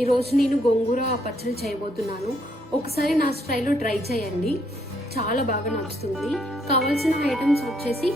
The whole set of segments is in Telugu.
ఈరోజు నేను గోంగూర పచ్చడి చేయబోతున్నాను. ఒకసారి నా స్టైల్లో ట్రై చేయండి, చాలా బాగా నచ్చుతుంది. కావాల్సిన ఐటమ్స్ వచ్చేసి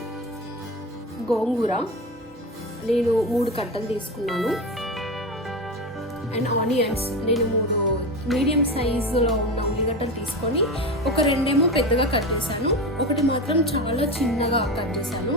గోంగూర నేను 3 కట్టలు తీసుకున్నాను. అండ్ ఆనియన్స్ నేను 3 మీడియం సైజులో ఉన్న ఉల్లిగడ్డలు తీసుకొని ఒక 2 పెద్దగా కట్ చేశాను, 1 మాత్రం చాలా చిన్నగా కట్ చేశాను.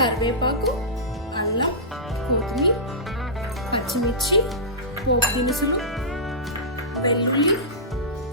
కరివేపాకు, అల్లం, కొత్తిమీర, పచ్చిమిర్చి, పోపు దినుసులు, వెల్లుల్లి,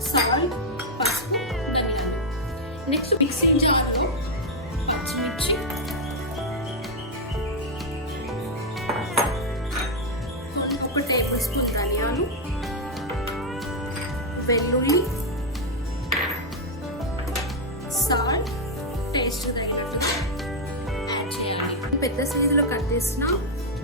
సాల్ట్, పసుపు, ధనియాలు. నెక్స్ట్ మిక్సీ జార్లో పచ్చిమిర్చి, ఒక టేబుల్ స్పూన్ ధనియాలు, వెల్లుల్లి, సాల్ట్ టేస్ట్ తగినట్టుగా యాడ్ చేయాలి. పెద్ద సైజులో కట్ చేసిన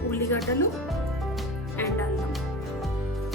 ఉల్లిగడ్డలు అండ్ అల్లం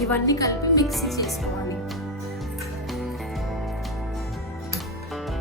ఇవన్నీ కలిపి మిక్స్ చేసుకోవాలి.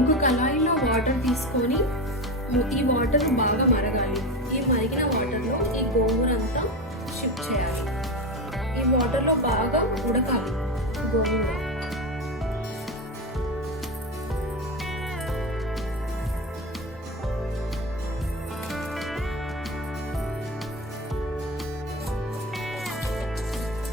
ఒక కళాయిలో వాటర్ తీసుకొని ఈ వాటర్ బాగా మరగాలి. ఈ మరిగిన వాటర్లో ఈ గోంగూర అంతా షిఫ్ట్ చేయాలి. ఈ వాటర్లో బాగా ఉడకాలి గోంగూర.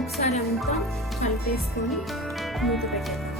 ఒకసారి అంతా కలిపేసుకొని మూత పెట్టేద్దాం.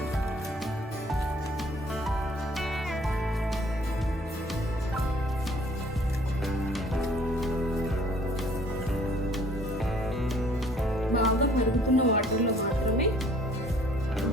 బాగా మరుగుతున్న వాటర్లో మాత్రమే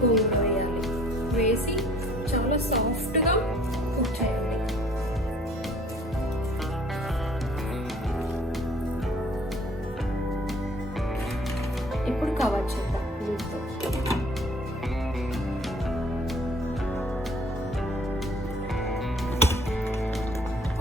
గోంగూర వేయాలి. వేసి చాలా సాఫ్ట్గా కుక్ చేయాలి. ఇప్పుడు కవర్ చేద్దాం వీటితో.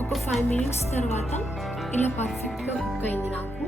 ఒక 5 మినిట్స్ తర్వాత ఇలా పర్ఫెక్ట్గా కుక్ అయింది నాకు.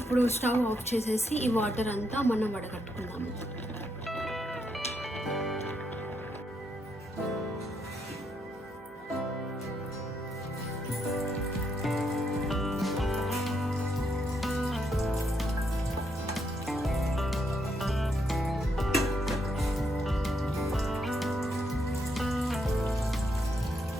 ఇప్పుడు స్టవ్ ఆఫ్ చేసేసి ఈ వాటర్ అంతా మనం వడగట్టుకుందాము.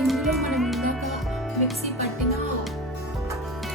ఇందులో మనం ఇందాక మిక్సీ పట్టిన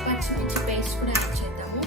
పచ్చిమిర్చి పేస్ట్ కూడా యాడ్ చేద్దాము.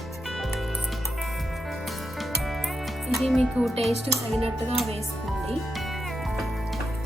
ఇది మీకు టేస్ట్ తగినట్టుగా వేసుకోండి.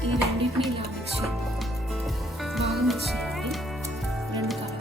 ఈ రెండింటిని ఇలా బాగా మిక్స్ చేయండి. 2 కలవాలి.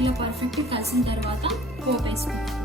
ఇలా పర్ఫెక్ట్ కలిసిన తర్వాత పోపు వేసుకుంటాం.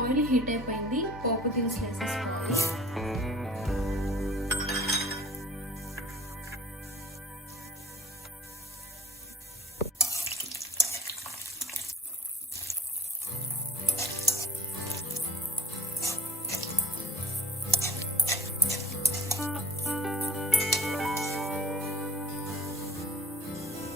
ఆయిల్ హీట్ అయిపోయింది, పోపు దినుసులు వేసేసుకోవాలి.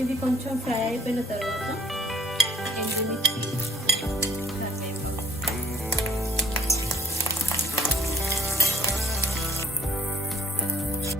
ఇవి కొంచెం ఫ్రై అయిపోయిన తర్వాత ఎండుమిర్చి, కరివేపాకు,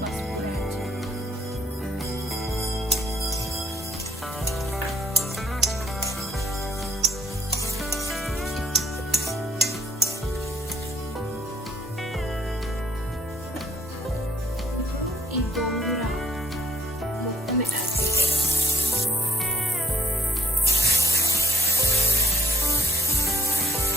పసుపు యాడ్ చేయాలి. ఈ గోంగూర మొత్తం యాడ్ చేయాలి.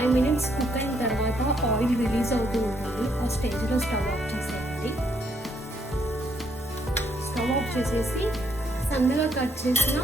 5 మినిట్స్ కుక్ అయిన తర్వాత ఆయిల్ రిలీజ్ అవుతూ ఉంటుంది. ఆ స్టేజ్లో స్టవ్ ఆఫ్ చేసేయండి. స్టవ్ ఆఫ్ చేసేసి సన్నగా కట్ చేసిన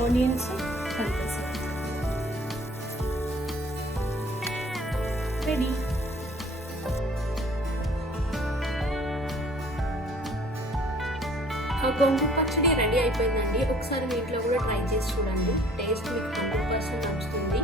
ఆనియన్స్ కలిపేసేయండి. రెడీ. గోంగూర పచ్చడి రెడీ అయిపోయిందండి. ఒకసారి వీటిలో కూడా ట్రై చేసి చూడండి. టేస్ట్ మీకు 100% నచ్చుతుంది.